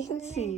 ইনসি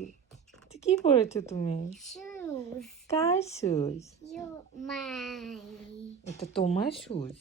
কি পরেছো তুমি? Shoes. কার শুজ? You mine. এটা তোমার shoes,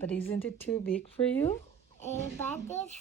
but isn't it too big for you? But this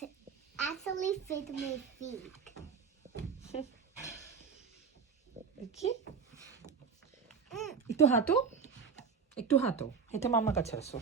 actually fit my feet. কি একটু হাঁটো, একটু হাঁটো, এটা মামার কাছে আসো।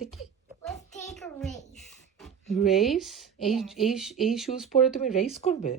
দেখি Let's take a race. Race, এই এই এই শুজ পরে তুমি রেস করবে?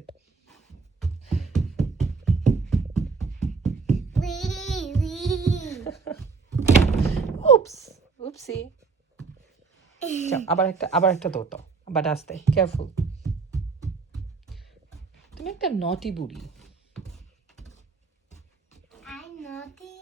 Wee. উপস, উপসি। আবার একটা দৌড় দাও, আবার আস্তে, কেয়ারফুল। তুমি একটা নটি বুড়ি। I'm naughty.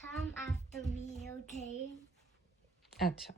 Come after me, okay? আচ্ছা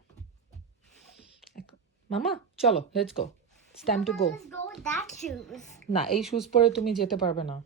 মামা চলো, let's go, it's time to go. Let's go with that shoes. না, এই শুজ পরে তুমি যেতে পারবে না,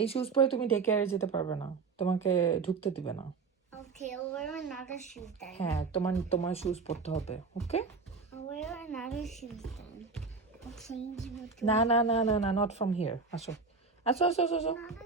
এই শুজ পরে তুমি ডে কেয়ারে যেতে পারবে না, তোমাকে ঢুকতে দিবে না। Okay, I'll wear another shoes then. হ্যাঁ, তোমার শুজ পরতে হবে, ওকে? I'll wear another shoes then. I'll change with না না না না না, নট ফ্রম হিয়ার, আসো আসো আসো আসো। another